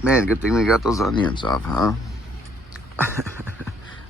Man, good thing we got those onions off, huh?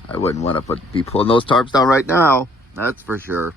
I wouldn't want to be pulling those tarps down right now. That's for sure.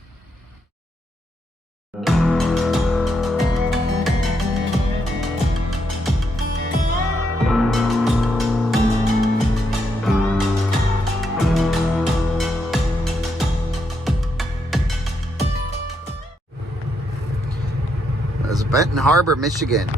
It's Benton Harbor, Michigan.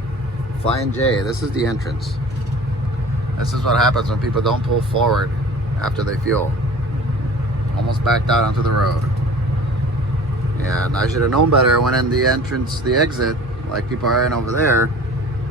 Flying J. This is the entrance. This is what happens when people don't pull forward after they fuel. Almost backed out onto the road. And I should have known better. Went in the entrance, the exit, like people are in over there,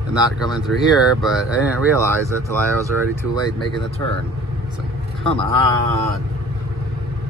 and not coming through here, but I didn't realize it till I was already too late making the turn. It's like, come on.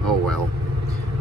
Oh well.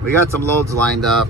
We got some loads lined up.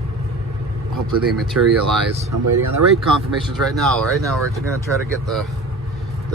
Hopefully they materialize. I'm waiting on the rate confirmations right now. Right now we're going to try to get the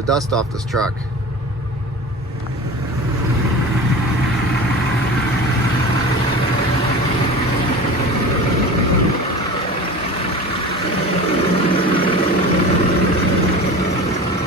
dust off this truck.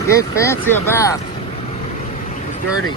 Gave Fancy a bath. It was dirty.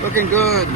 Looking good.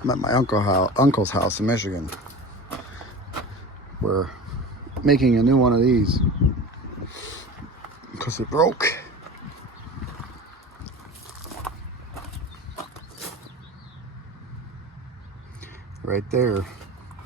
I'm at my uncle's house in Michigan. We're making a new one of these because it broke. Right there,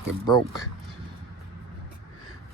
it broke.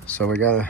So we gotta.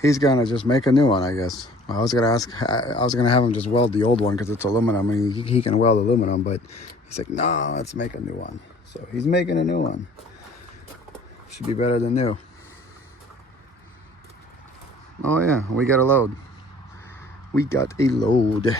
He's gonna just make a new one, I guess. I was gonna have him just weld the old one because it's aluminum. I mean, he can weld aluminum, but he's like, no, let's make a new one. So he's making a new one. Should be better than new. Oh yeah, we got a load. We got a load.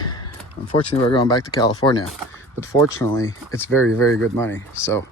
Unfortunately, we're going back to California, but fortunately, it's very, very good money. So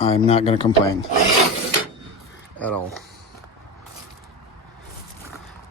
I'm not gonna complain at all.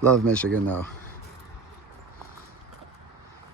Love Michigan though.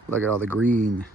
Look at all the green.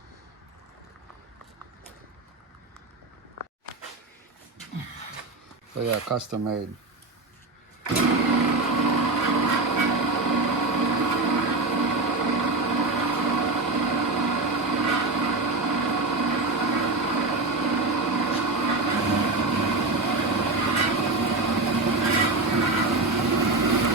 So yeah, custom made.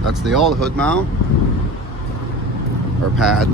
That's the old hood mount or pad.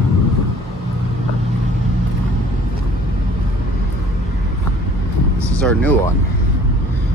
This is our new one.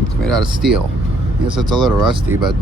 It's made out of steel. Yes, it's a little rusty, but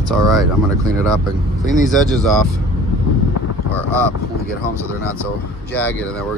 it's all right. I'm gonna clean it up and clean these edges off or up when we get home so they're not so jagged, and then we're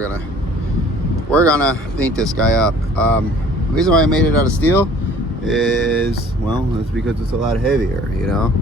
gonna paint this guy up. The reason why I made it out of steel is, well, it's because it's a lot heavier, you know.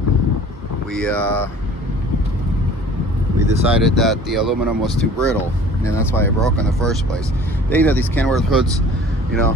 We decided that the aluminum was too brittle, and that's why it broke in the first place. Being that these Kenworth hoods, you know,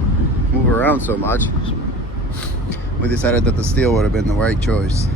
move around so much, we decided that the steel would have been the right choice.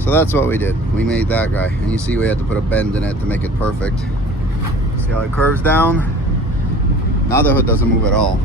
So that's what we did. We made that guy, and you see we had to put a bend in it to make it perfect. See how it curves down? Now the hood doesn't move at all.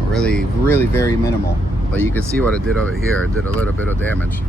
Really, really very minimal. But you can see what it did over here. It did a little bit of damage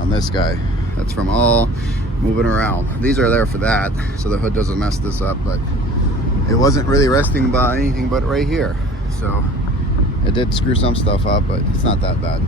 on this guy. That's from all moving around. These are there for that, so the hood doesn't mess this up, but it wasn't really resting about anything but right here. So it did screw some stuff up, but it's not that bad.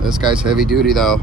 This guy's heavy duty though.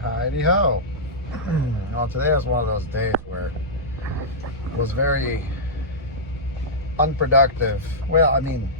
Heidi ho. Well, today was one of those days where it was very unproductive. Well, I mean,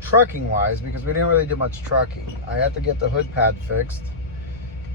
trucking wise, because we didn't really do much trucking. I had to get the hood pad fixed,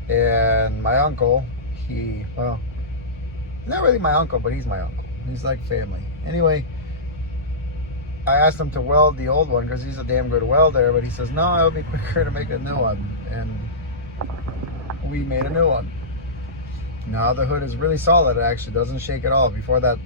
and my uncle, well, not really my uncle, but he's my uncle. He's like family. Anyway, I asked him to weld the old one because he's a damn good welder, but he says, no, it would be quicker to make a new one. And we made a new one. Now the hood is really solid. It actually doesn't shake at all. Before that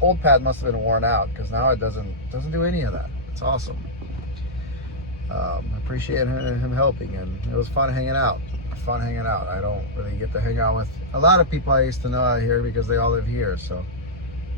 old pad must have been worn out, because now it doesn't do any of that. It's awesome. I appreciate him helping, and it was fun hanging out. I don't really get to hang out with a lot of people I used to know out here because they all live here, so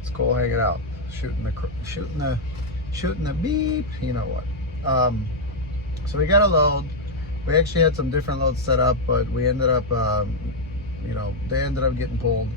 it's cool hanging out, shooting the beep, you know what. So we got a load. We actually had some different loads set up, but we ended up, you know, they ended up getting pulled.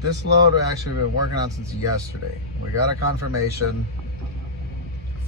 This load we actually been working on since yesterday. We got a confirmation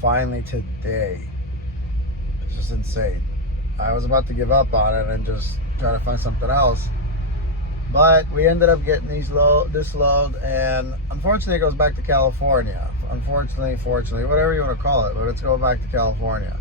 finally today. It's just insane. I was about to give up on it and just try to find something else, but we ended up getting this load, and unfortunately it goes back to California. Unfortunately, fortunately, whatever you want to call it, but it's going back to California.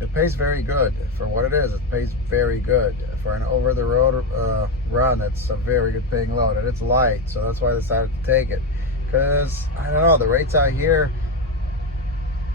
It pays very good for what it is. It pays very good for an over-the-road run. It's a very good paying load, and it's light, so that's why I decided to take it. Because I don't know, the rates out here,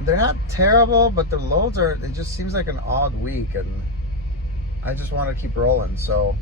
they're not terrible, but the loads are, it just seems like an odd week, and I just want to keep rolling. So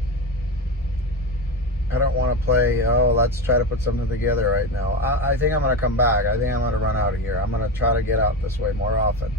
I don't want to play, oh, let's try to put something together right now. I think I'm going to come back. I think I'm going to run out of here. I'm going to try to get out this way more often,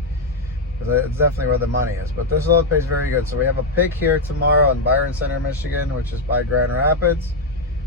because it's definitely where the money is. But this load pays very good. So we have a pick here tomorrow in Byron Center, Michigan, which is by Grand Rapids.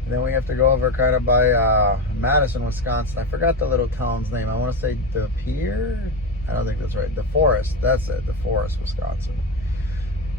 And then we have to go over kind of by Madison, Wisconsin. I forgot the little town's name. I want to say De Pere? I don't think that's right. The Forest. That's it. The Forest, Wisconsin.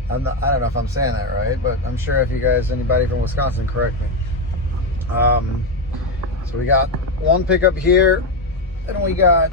I don't know if I'm saying that right, but I'm sure if you guys, anybody from Wisconsin, correct me. So we got one pickup here, and we got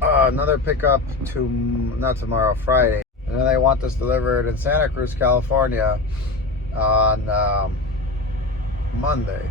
another pickup not tomorrow, Friday. And then they want this delivered in Santa Cruz, California on Monday.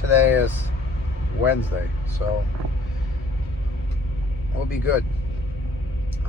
Today is Wednesday, so we'll be good.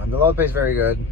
The load pays very good.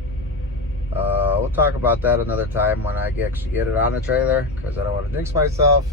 We'll talk about that another time when I actually get it on the trailer, because I don't want to jinx myself.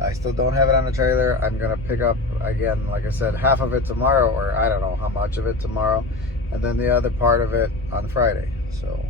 I still don't have it on the trailer. I'm gonna pick up again, like I said, half of it tomorrow, or I don't know how much of it tomorrow, and then the other part of it on Friday. So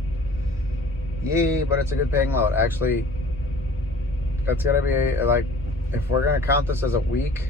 yay, but it's a good paying load. Actually, it's gonna be like, if we're gonna count this as a week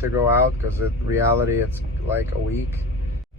to go out, because in reality it's like a week.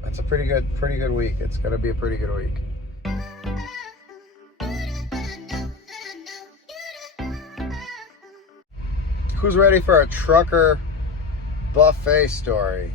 It's a pretty good week. It's gonna be a pretty good week. Who's ready for a trucker buffet story?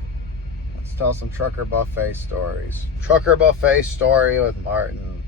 Let's tell some trucker buffet stories. Trucker buffet story with Martin.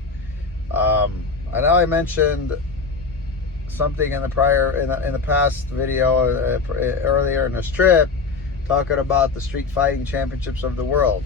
I know I mentioned something in the past video earlier in this trip, talking about the street fighting championships of the world,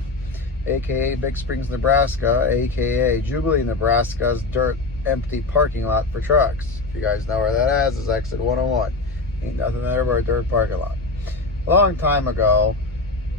aka Big Springs, Nebraska, aka Jubilee, Nebraska's dirt empty parking lot for trucks. If you guys know where that is exit 101. Ain't nothing there but a dirt parking lot. A long time ago,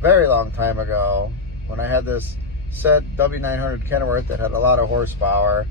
very long time ago, when I had this set W900 Kenworth that had a lot of horsepower,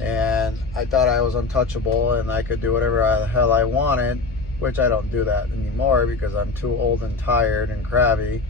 and I thought I was untouchable and I could do whatever the hell I wanted, which I don't do that anymore because I'm too old and tired and crabby.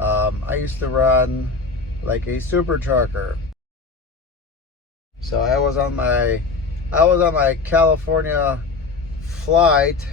I used to run like a super trucker. So I was on my California flight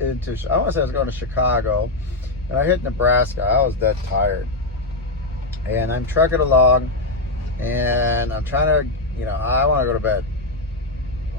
into, I want to say I was going to Chicago, and I hit Nebraska. I was dead tired, and I'm trucking along, and I'm trying to, I want to go to bed.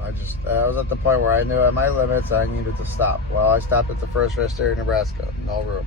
I was at the point where I knew at my limits, I needed to stop. Well, I stopped at the first rest area in Nebraska, no room.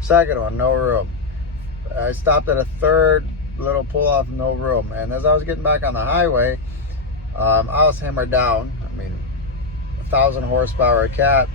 Second one, no room. I stopped at a third little pull off, no room. And as I was getting back on the highway, I was hammered down. I mean, 1,000 horsepower cat,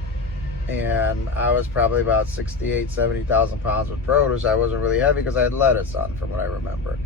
and I was probably about 70,000 pounds with produce. I wasn't really heavy because I had lettuce on, from what I remember.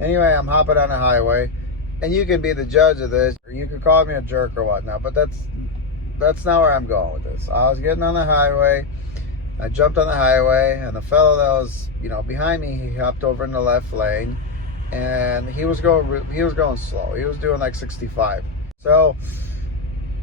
Anyway, I'm hopping on the highway, and you can be the judge of this, or you can call me a jerk or whatnot, but that's not where I'm going with this. I was getting on the highway. I jumped on the highway, and the fellow that was, behind me, he hopped over in the left lane, and he was going slow. He was doing like 65. So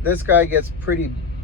this guy gets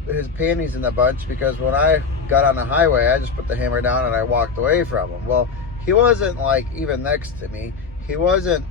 his panties in the bunch, because when I got on the highway, I just put the hammer down and I walked away from him. Well, he wasn't like even next to me. He wasn't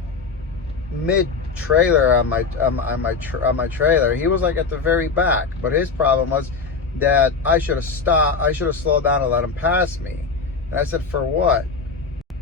mid trailer on my trailer. He was like at the very back, but his problem was that I should have stopped. I should have slowed down and let him pass me. And I said, for what?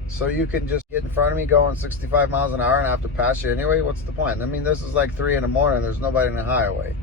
So you can just get in front of me going 65 miles an hour and I have to pass you anyway? What's the point? I mean, this is like 3 in the morning. There's nobody in the highway.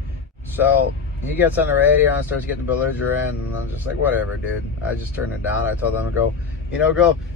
So he gets on the radio and starts getting belligerent, and I'm just like, whatever, dude. I just turned it down. I told him to go,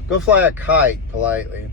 go fly a kite politely.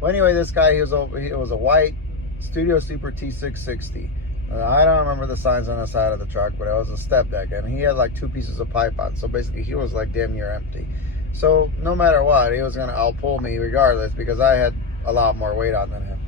Well, anyway, this guy, he was a white Studio Super T660. I don't remember the signs on the side of the truck, but it was a step deck, and he had like 2 pieces of pipe on. So basically, he was like damn near empty. So no matter what, he was gonna outpull me regardless because I had a lot more weight on than him.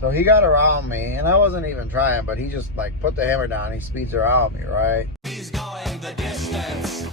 So he got around me, and I wasn't even trying, but he just like put the hammer down. He speeds around me, right? He's going the distance.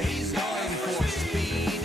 He's going for speed.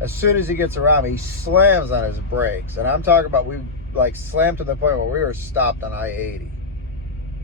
As soon as he gets around me, he slams on his brakes, and I'm talking about we like slammed to the point where we were stopped on I-80.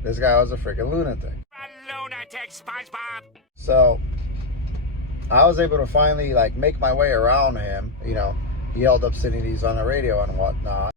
This guy was a freaking lunatic. A lunatic, SpongeBob. So I was able to finally like make my way around him. He yelled obscenities on the radio and whatnot.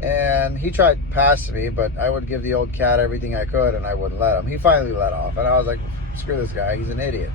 And he tried to pass me, but I would give the old cat everything I could, and I wouldn't let him. He finally let off, and I was like, screw this guy, he's an idiot.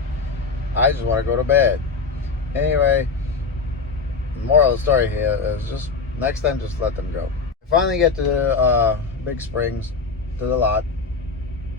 I just want to go to bed. Anyway, the moral of the story here is just, next time, just let them go. I finally get to the Big Springs, to the lot.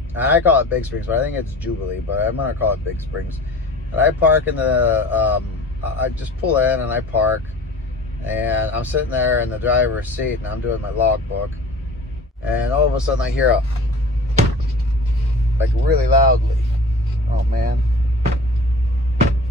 And I call it Big Springs, but I think it's Jubilee, but I'm going to call it Big Springs. And I park in the, I just pull in and I park. And I'm sitting there in the driver's seat and I'm doing my logbook. And all of a sudden I hear like really loudly. Oh man.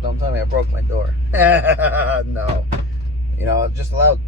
Don't tell me I broke my door. No. Just loud.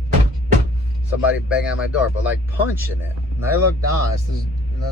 Somebody banging on my door, but like punching it. And I look down, and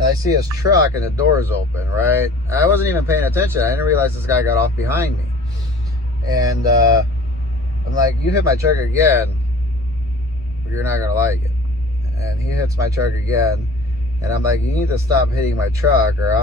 I see his truck and the door is open, right? I wasn't even paying attention. I didn't realize this guy got off behind me. And, I'm like, you hit my truck again, but you're not going to like it. And he hits my truck again. And I'm like, you need to stop hitting my truck or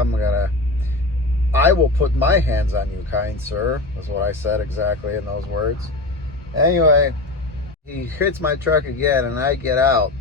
I will put my hands on you, kind sir. That's what I said exactly in those words. Anyway, he hits my truck again and I get out.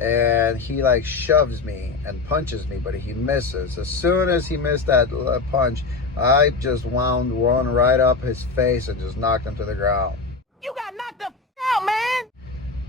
And he like shoves me and punches me, but he misses. As soon as he missed that punch, I just wound one right up his face and just knocked him to the ground. You got knocked the out, man.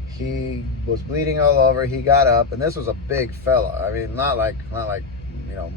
He was bleeding all over. He got up, and this was a big fella. I mean, not like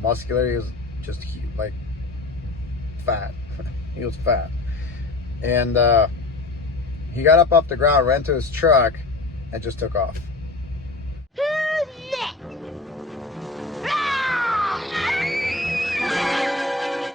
muscular. He was just like fat. He was fat, and he got up off the ground, ran to his truck, and just took off.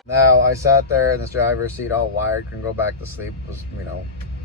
Now I sat there in this driver's seat, all wired, couldn't go back to sleep. Was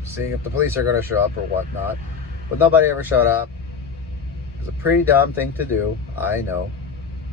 seeing if the police are going to show up or whatnot. But nobody ever showed up. It was a pretty dumb thing to do. I know.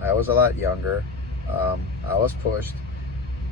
I was a lot younger. I was pushed.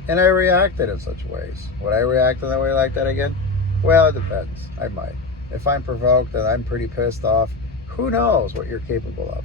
And I reacted in such ways. Would I react in a way like that again? Well, it depends. I might. If I'm provoked and I'm pretty pissed off, who knows what you're capable of.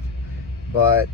But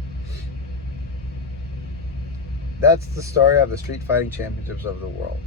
that's the story of the street fighting championships of the world.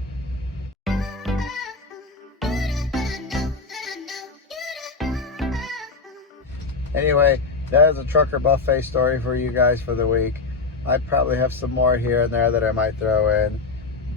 Anyway, that is a trucker buffet story for you guys for the week. I probably have some more here and there that I might throw in.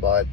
But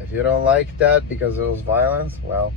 if you don't like that because it was violence, well,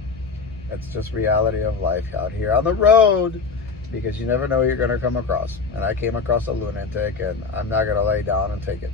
it's just reality of life out here on the road. Because you never know what you're going to come across. And I came across a lunatic, and I'm not going to lay down and take it.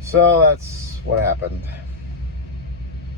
So that's what happened.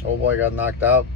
Old boy got knocked out,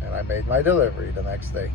and I made my delivery the next day.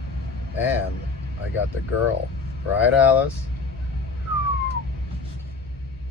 And I got the girl. Right, Alice?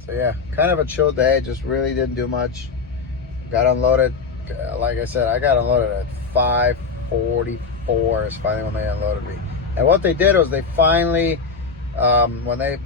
So yeah, kind of a chill day. Just really didn't do much. Got unloaded. Like I said, I got unloaded at 5:44 is finally when they unloaded me. And what they did was they finally, they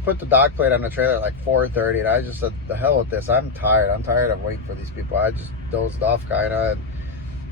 put the dock plate on the trailer at like 4:30, and I just said, the hell with this, I'm tired of waiting for these people. I just dozed off kind of,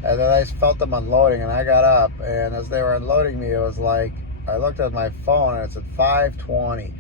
and then I felt them unloading, and I got up, and as they were unloading me, it was like, I looked at my phone, and it said 5:20,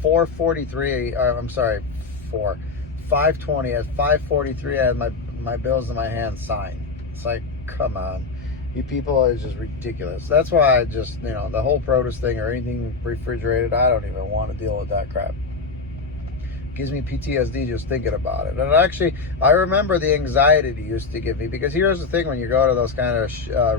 4:43, I'm sorry, 5:20, at 5:43, I had my bills in my hand signed. It's like, come on. You people is just ridiculous. That's why I just, you know, the whole produce thing or anything refrigerated, I don't even want to deal with that crap. It gives me PTSD just thinking about it. And actually, I remember the anxiety it used to give me, because here's the thing: when you go to those kind of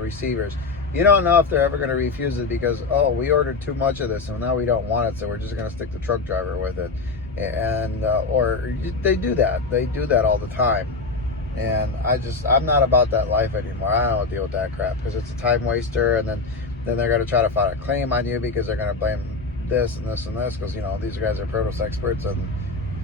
receivers, you don't know if they're ever going to refuse it because, oh, we ordered too much of this and now we don't want it, so we're just going to stick the truck driver with it. And or they do that. They do that all the time. And I'm not about that life anymore. I don't deal with that crap because it's a time waster, and then they're going to try to file a claim on you because they're going to blame this and this and this because, you know, these guys are produce experts and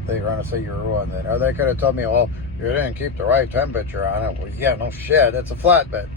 they're going to say you ruined it. Or they could have told me, well, you didn't keep the right temperature on it. Well, yeah, no shit. It's a flatbed.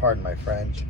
Pardon my French.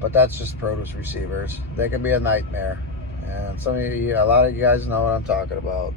But that's just produce receivers. They can be a nightmare. And a lot of you guys know what I'm talking about.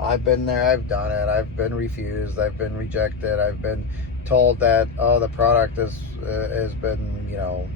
I've been there, I've done it, I've been refused, I've been rejected, I've been told that, oh, the product has been, you know,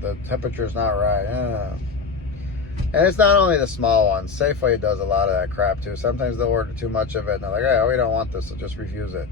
the temperature's not right. And it's not only the small ones. Safeway does a lot of that crap too. Sometimes they'll order too much of it and they're like, hey, we don't want this, so just refuse it.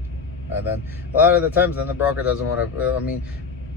And then a lot of the times then the broker doesn't want to, I mean,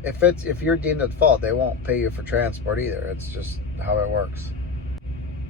if you're deemed at fault, they won't pay you for transport either. It's just how it works.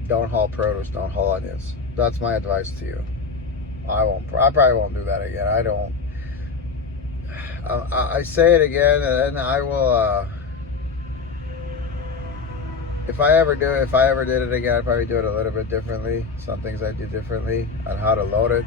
Don't haul produce, don't haul onions. That's my advice to you. I probably won't do that again. I say it again, and I will, if I ever did it again, I'd probably do it a little bit differently. Some things I do differently on how to load it.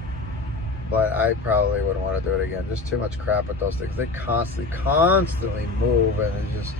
But I probably wouldn't want to do it again. Just too much crap with those things. They constantly move, and it's just,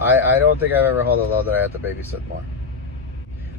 I don't think I've ever hauled a load that I had to babysit more.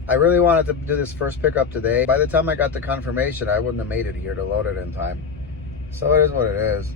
I really wanted to do this first pickup today. By the time I got the confirmation, I wouldn't have made it here to load it in time. So it is what it is.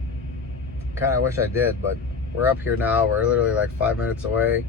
Kind of wish I did, but we're up here now. We're literally like 5 minutes away.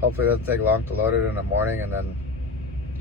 Hopefully it doesn't take long to load it in the morning, and then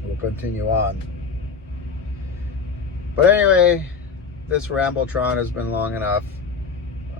we'll continue on. But anyway, this Rambletron has been long enough.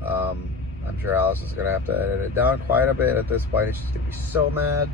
I'm sure Alice is going to have to edit it down quite a bit at this point. She's going to be so mad.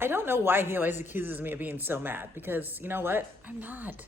I don't know why he always accuses me of being so mad, because you know what? I'm not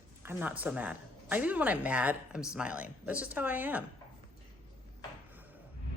so mad. Even when I'm mad, I'm smiling. That's just how I am.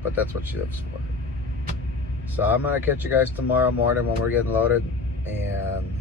But that's what she lives for. So I'm going to catch you guys tomorrow morning when we're getting loaded. And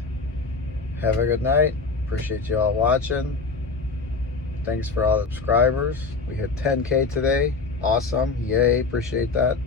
have a good night. Appreciate you all watching. Thanks for all the subscribers. We hit 10K today. Awesome. Yay. Appreciate that.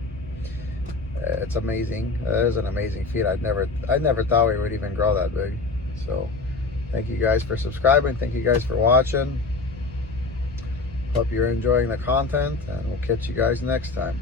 It's amazing. It is an amazing feat. I never thought we would even grow that big. So thank you guys for subscribing. Thank you guys for watching. Hope you're enjoying the content, and we'll catch you guys next time.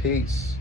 Peace.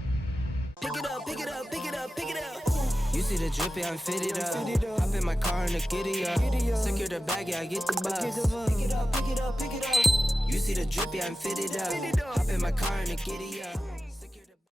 Pick it up, pick it up, pick it up, pick it up. You see the drippy, I'm fitted up. Hop in my car and the giddy up. Secure the bag, yeah, I get the bus. Pick it up, pick it up, pick it up. You see the drippy, I'm fitted up. Hop in my car and the giddy up.